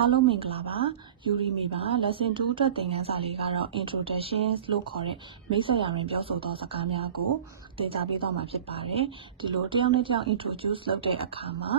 အားလုံးမင်္ဂလာပါယူရီမီပါ lesson 2အတွက်သင်ခန်းစာလေးကတော့ introductions လို့ခေါ်တဲ့မိတ်ဆက်ရာတွင်ပြောဆိုသောစကားများကိုသင်ကြားပေးသွားမှာဖြစ်ပါတယ်ဒီလိုတစ်ယောက်နဲ့တစ်ယောက် introduce လုပ်တဲ့အခါမှာ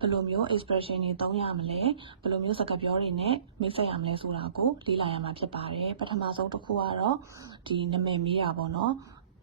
ဘယ်လိုမျိုး expression တွေသုံးရမလဲဘယ်လိုမျိုးစကားပြောတွေနဲ့မိတ်ဆက်ရမလဲဆိုတာကိုလေ့လာရမှာဖြစ်ပါတယ်ပထမဆုံးတစ်ခုကတော့ဒီနာမည်မေးတာပေါ့နော်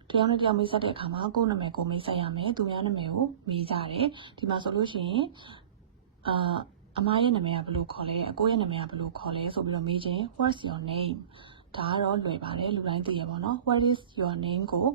တယောက်နဲ့တယောက်မိတ်ဆက်တဲ့အခါမှာကိုယ့်နာမည်ကိုမိတ်ဆက်ရမယ်သူများနာမည်ကိုမေးကြတယ်ဒီမှာဆိုလို့ရှိရင်အမရဲ့နာမည်ကဘယ်လိုခေါ်လဲအကိုရဲ့နာမည်ကဘယ်လိုခေါ်လဲဆိုပြီးတော့မေးခြင်း what's your name ဒါကတော့လွယ်ပါတယ်လူတိုင်းသိရပါတော့ what is your name ကို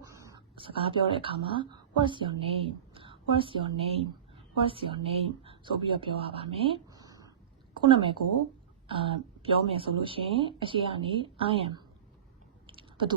စကားပြောတဲ့အခါမှာ what's your name what's your name what's your name ဆိုပြီးတော့ပြောရပါမယ်ကိုနာမည်ကိုပြောမယ်ဆိုလို့ရှိရင်အရှိကနေ I am ဘသူ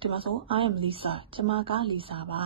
ဒီမှာဆို I am Lisa ကျမက Lisa ပါ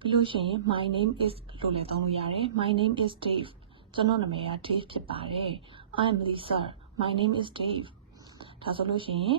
ပြီးလို့ရှိရင် my name is လို့လည်းသုံးလို့ရတယ် my name is Daveကျွန်တော်နာမည်က Dave ဖြစ်ပါတယ် I am Lisa my name is Dave ဒါဆိုလို့ရှိရင်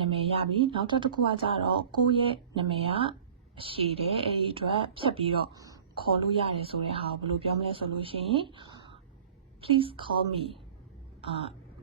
နာမည်ရပြီနောက်တစ်ခုကကြတော့ကိုယ့်ရဲ့နာမည်ကအရှိတယ်အဲဒီအတွက်ဖြတ်ပြီးတော့ခေါ်လို့ရတယ်ဆိုတဲ့ဟာကိုဘယ်လိုပြောမလဲဆိုလို့ရှိရင် please call me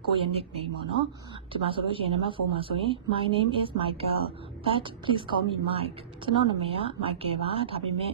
ကိုယ့်ရဲ့ nickname ပေါ့နော်ဒီမှာဆိုလို့ရှိရင်နံပါတ်4မှာဆိုရင် my name is Michael but please call me Mike ကျွန်တော်နာမည်က Michael ပါဒါပေမဲ့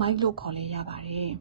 Mike လို့ခေါ်လဲရပါတယ်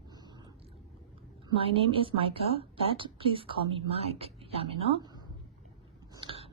My name is Michael but please call me Mike ရမယ်နော်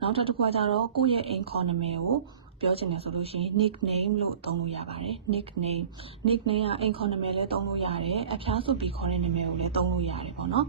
နောက်တစ်ခုကကြတော့ကိုယ့်ရဲ့အိမ်ခေါ်နာမည်ကိုပြောချင်တယ်ဆိုလို့ရှိရင် nickname လို့သုံးလို့ရပါတယ် nickname ကအိမ်ခေါ်နာမည်လည်းသုံးလို့ရတယ်အဖျားဆိုပြီးခေါ်တဲ့နာမည်ကိုလည်းသုံးလို့ရတယ်ပေါ့နော်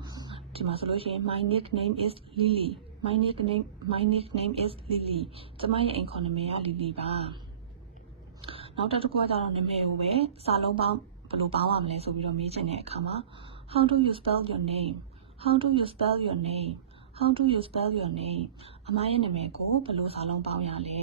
ဒီမှာဆိုလို့ရှိရင် my nickname is Lily my nickname is Lily ကျမရဲ့အိမ်ခေါ်နာမည်က Lily ပါနောက်တစ်ခုကကြတော့နာမည်ကိုပဲစာလုံးပေါင်းဘယ်လိုပေါင်းရမလဲဆိုပြီးတော့မေးချင်တဲ့အခါမှာHow do you spell your name? How do you spell your name? How do you spell your name? အမရဲ့နာမည်ကိုဘယ်လိုစာလုံးပေါင်းရလဲ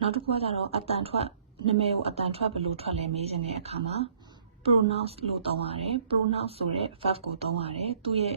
နောက်တစ်ခုကကြတော့အတန်ထွက်နာမည်ကိုအတန်ထွက်ဘယ်လိုထွက်လဲမေးချင်တဲ့အခါမှာ pronounce လို့သုံးရတယ် pronounce ဆိုတဲ့ verb ကိုသုံးရတယ်သူ့ရဲ့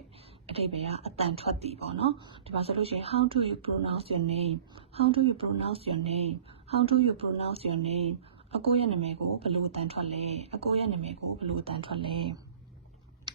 အဓိပ္ပာယ်ကအတန်ထွက်တည်ပေါ့နော်ဒီမှာဆိုလို့ရှိရင် How do you pronounce your name? How do you pronounce your name? How do you pronounce your name? အကိုရဲ့နာမည်ကိုဘယ်လိုအတန်ထွက်လဲအကိုရဲ့နာမည်ကိုဘယ်လိုအတန်ထွက်လဲ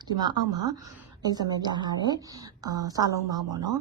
ဒီမှာအောက်မှာ example ပြထားတယ်စာလုံးပေါင်းပေါ့နော်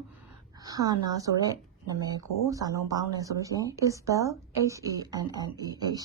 Hana ဆိုတဲ့နာမည်ကိုစာလုံးပေါင်းတယ်ဆိုလို့ရှိရင် is spell H-A-N-N-E-H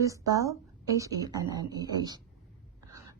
is spell H-A-N-N-E-H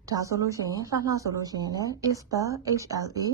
ဒါဆိုလို့ရှိရင်လှဆိုလို့ရှိရင်လည်း is spell H-L-E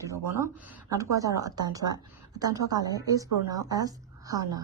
ဒီလိုပေါ့နော်နောက်တစ်ခုကကြတော့အတန်ထွက်ကလည်း is pronounced as Hana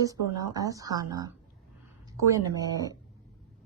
is pronounced as Hana ကိုယ့်ရဲ့နာမည်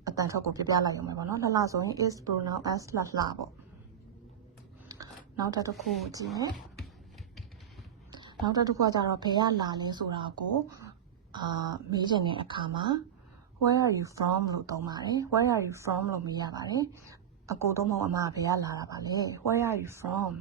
အတန်ထွက်ကိုပြပြလိုက်ရုံပဲပေါ့နော်လှဆိုရင် is pronounced as လှပေါ့နောက်တစ်ခုကြည့်မယ်နောက်တစ်ခုကကြတော့ဘယ်ကလာလဲဆိုတာကိုမေးချင်တဲ့အခါမှာ where are you from လို့သုံးပါတယ် where are you from လို့မေးရပါတယ်အကိုတော့မဟုတ်အမဘယ်ကလာတာပါလဲ where are you from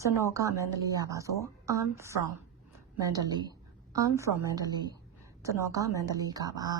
ကျွန်တော်ကမန္တလေးရပါဆို I'm from Mandalay ကျွန်တော်ကမန္တလေးကပါ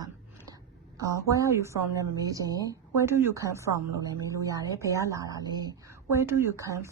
where are you from နဲ့မမေးချင်ရင် where do you come from လို့လည်းမေးလို့ရတယ်ဘယ်ကလာတာလဲ where do you come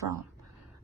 from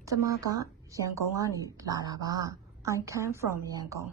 ကျမကရန်ကုန်ကနေလာတာပါ I come from ရန်ကုန်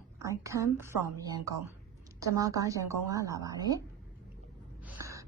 ကျမကရန်ကုန်ကလာပါတယ်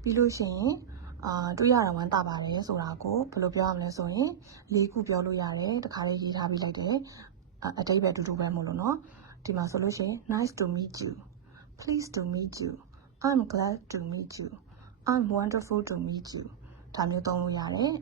ပြီးလို့ရှိရင်တွေ့ရတာဝမ်းသာပါတယ်ဆိုတာကိုဘယ်လိုပြောရမလဲဆိုရင်၄ခုပြောလို့ရတယ်တခါလေးရေးထားပြီးလိုက်တယ်အတိတ်ပဲအတူတူပဲမို့လို့နော်ဒီမှာဆိုလို့ရှိရင် nice to meet you Pleased to meet you. I'm glad to meet you. I'm wonderful to meet you. ဒါမျိုးသုံးလို့ရတယ်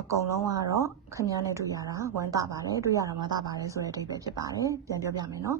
အကုန်လုံးကတော့ခင်ဗျားနဲ့တွေ့ရတာဝမ်းသာပါတယ်တွေ့ရတာဝမ်းသာပါတယ်ဆိုတဲ့အဓိပ္ပာယ်ဖြစ်ပါတယ်ပြန်ပြောပြမယ်နော်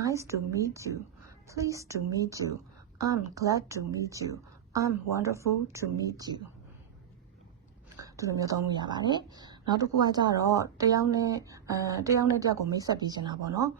Nice to meet you. Pleased to meet you. I'm glad to meet you. I'm wonderful to meet you. ဒီလိုမျိုးသုံးလို့ရပါတယ်နောက်တစ်ခုကကြတော့တယောက်နဲ့တယောက်ကိုမိတ်ဆက်ပေးချင်တာပေါ့နော်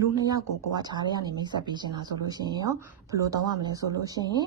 လူနှစ်ယောက်ကိုကခြားထဲကနေမိတ်ဆက်ပေးချင်တာဆိုလို့ရှိရင်ရောဘယ်လိုသုံးရမလဲဆိုလို့ရှိရင်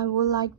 I would like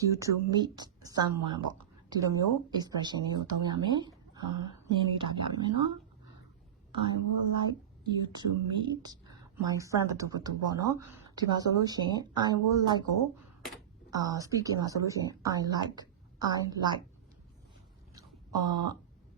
you to meet someone ပေါ့ဒီလိုမျိုး expression လေးကိုသုံးရမယ်မြင်နေတာပြပြီနော် I would like you to meet my friend ဘယ်သူပေါ့နော်ဒီမှာဆိုလို့ရှိရင် I would like ကိုspeaking မှာဆိုလို့ရှိရင် I like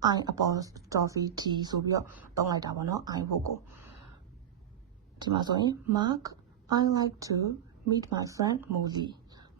I apostrophe T ဆိုပြီးတော့သုံးလိုက်တာပေါ့နော် I would ကိုဒီမှာဆိုရင် Mark I like to meet my friend Molly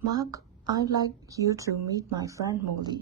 Mark I like you to meet my friend Molly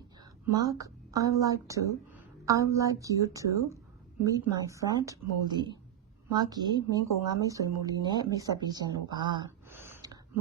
Mark, I would like you to meet my friend Molly. Mark ရေမင်းကိုငါမိတ်ဆွေ Molly နဲ့မိတ်ဆက်ပေးခြင်းလို့ပါ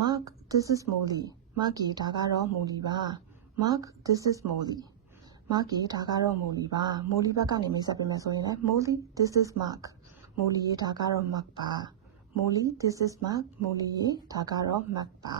Mark, this is Molly. Mark ရေဒါကတော့ Molly ပါ Mark, this is Molly. Mark ရေဒါကတော့ Molly ပါ Molly ဘက်ကနေမိတ်ဆက်ပေးမယ်ဆိုရင်လည်း Molly, this is Mark. Molly ရေဒါကတော့ Mark ပါ Molly, this is Mark. Molly ရေဒါကတော့ Mark ပါ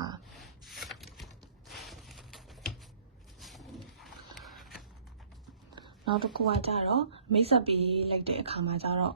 နောက်တစ်ခုကကြတော့မိတ်ဆက်ပေးလိုက်တဲ့အခါမှာကြတော့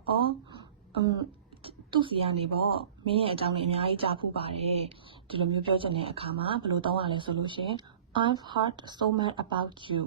သူ့စီကနေပေါ့မင်းရဲ့အကြောင်းလေးအများကြီးကြားဖူးပါတယ်ဒီလိုမျိုးပြောချင်တဲ့အခါမှာဘယ်လိုတောင်းရလဲဆိုလို့ရှိရင် I've heard so much about you.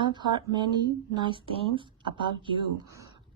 I've heard many nice things about you.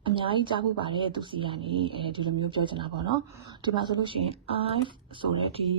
အများကြီးကြားဖူးပါတယ်သူ့စီကနေဒီလိုမျိုးပြောချင်တာပေါ့နော်ဒီမှာဆိုလို့ရှိရင် I've ဆိုတဲ့ဒီ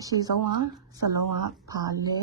အရှိဆုံးကစလုံးကဘာလဲ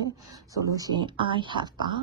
ဆိုလို့ရှိရင် I have ပါ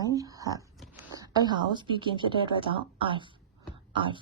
I have အဲ့ဟာကို speaking ဖြစ်တဲ့အတွက်ကြောင့် I've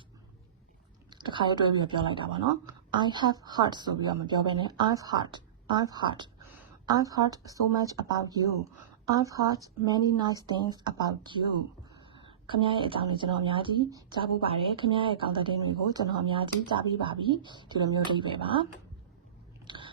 တခါရွေးပြီးပြောလိုက်တာပါနော် I have heard ဆိုပြီးတော့မပြောဘဲနဲ့ I've heard so much about you. I've heard many nice things about you. ခင်ဗျားရဲ့အကြောင်းကိုကျွန်တော်အများကြီးကြားပူးပါတယ်ခင်ဗျားရဲ့ကောင်းတဲ့သတင်းတွေကိုကျွန်တော်အများကြီးကြားပြီးပါပြီဒီလိုမျိုးလေးပဲပါ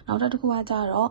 နောက်တစ်ခုကကြတော့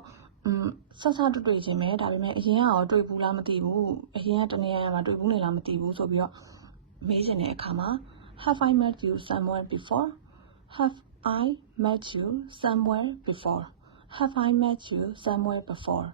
ဆက်စတွေ့ချင်းပဲဒါပေမဲ့အရင်ကတွေ့ဘူးလားမသိဘူးအရင်ကတနေရာမှာတွေ့ဘူးနေလားမသိဘူးဆိုပြီးတော့မေးချင်တဲ့အခါမှာ Have I met you somewhere before? Have I met you somewhere before? Have I met you somewhere before?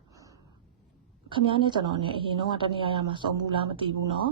ခင်ဗျားနဲ့ကျွန်တော်နဲ့အရင်တော့တနေရာမှာစုံဘူးလားမသိဘူးเนาะ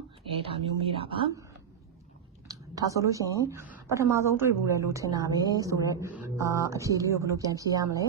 ဒါမျိုးမေးတာပါဒါဆိုလို့ရှိရင်ပထမဆုံးတွေ့ဘူးလေလို့ထင်တာပဲဆိုတော့အဖြေလေးကိုဘယ်လိုပြန်ဖြေရမလဲ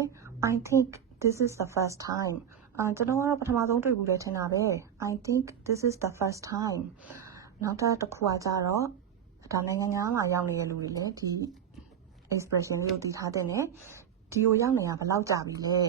I think this is the first time ကျွန်တော်ကတော့ပထမဆုံးတွေ့ဘူးလေထင်တာပဲ I think this is the first time နောက်တစ်ခုကကြတော့ဒါနိုင်ငံခြားမှာရောက်နေတဲ့လူတွေလည်းဒီ expression လေးကိုသိထားတဲ့နဲ့ဒီကိုရောက်နေတာဘယ်လောက်ကြာပြီလဲ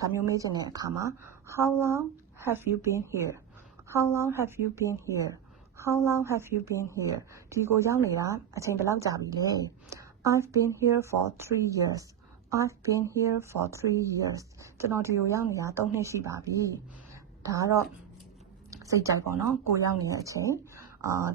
ဒါမျိုးမေးချင်တဲ့အခါမှာ How long have you been here? How long have you been here? How long have you been here? ဒီကိုရောက်နေတာအချိန်ဘယ်လောက်ကြာပြီလဲ I've been here for 3 years. I've been here for 3 years. ကျွန်တော်ဒီကိုရောက်နေတာ3နှစ်ရှိပါပြီဒါကတော့စိတ်ကြိုက်ပေါ့နော်ကိုရောက်နေတဲ့အချိန်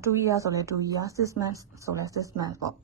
2 years ဆိုလဲ2 years 6 months ဆိုလဲ6 months ပေါ့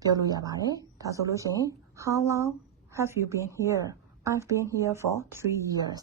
ပြောလို့ရပါတယ်ဒါဆိုလို့ရှိရင် How long have you been here? I've been here for 3 years.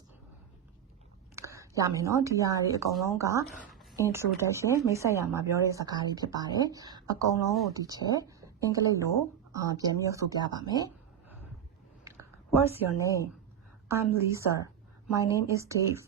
ရမယ်နော်ဒီဟာတွေအကုန်လုံးက introduction မိတ်ဆက်ရမှာပြောတဲ့စကားတွေဖြစ်ပါတယ်အကုန်လုံးကိုဒီချက်အင်္ဂလိပ်လိုပြန်ပြီးဆိုပြပါမယ် What's your name? I'm Lisa. My name is Dave.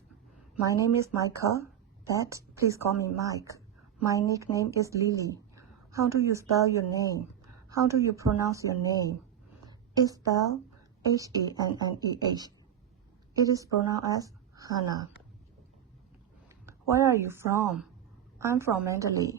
My name is Michael, but please call me Mike. My nickname is Lily. How do you spell your name? How do you pronounce your name? It's spelled H-A-N-N-E-H. It is pronounced as Hannah. Where are you from? I'm from Mandalay.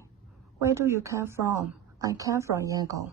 Where do you come from? I come from Yangon.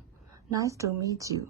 Nice to meet you.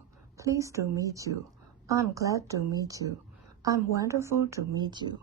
Pleased to meet you. I'm glad to meet you. I'm wonderful to meet you.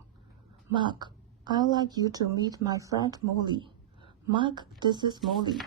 Mark, I'd like you to meet my friend Molly. Mark, this is Molly.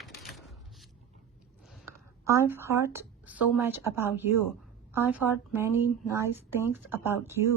I've heard so much about you. I've heard many nice things about you.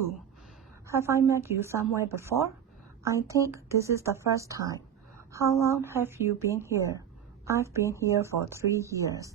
Have I met you somewhere before? I think this is the first time. How long have you been here? I've been here for 3 years.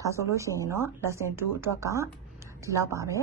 ဒါဆိုလို့ရှိရင်တော့ lesson 2အတွက်ကဒီလောက်ပါပဲ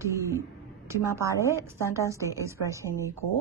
ဒီမှာပါတဲ့ sentence တွေ expression တွေကို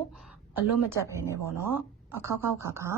အလွတ်မကျက်ပဲနေပေါ့နော်အခောက်ခါ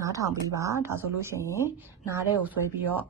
နားထောင်ပြီးပါဒါဆိုလို့ရှိရင်နားထဲကိုဆွဲပြီးတော့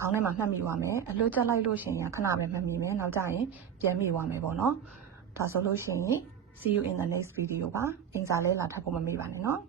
ခေါင်းထဲမှာမှတ်မိသွားမယ်အလွတ်ကျက်လိုက်လို့ရှိရင်ခဏပဲမှတ်မိမယ်နောက်ကျရင်ပြန်မိသွားမယ်ပေါ့နော်ဒါဆိုလို့ရှိရင် see you in the next video ပါအင်္ဂါလေးလာထပ်ဖို့မမေ့ပါနဲ့နော်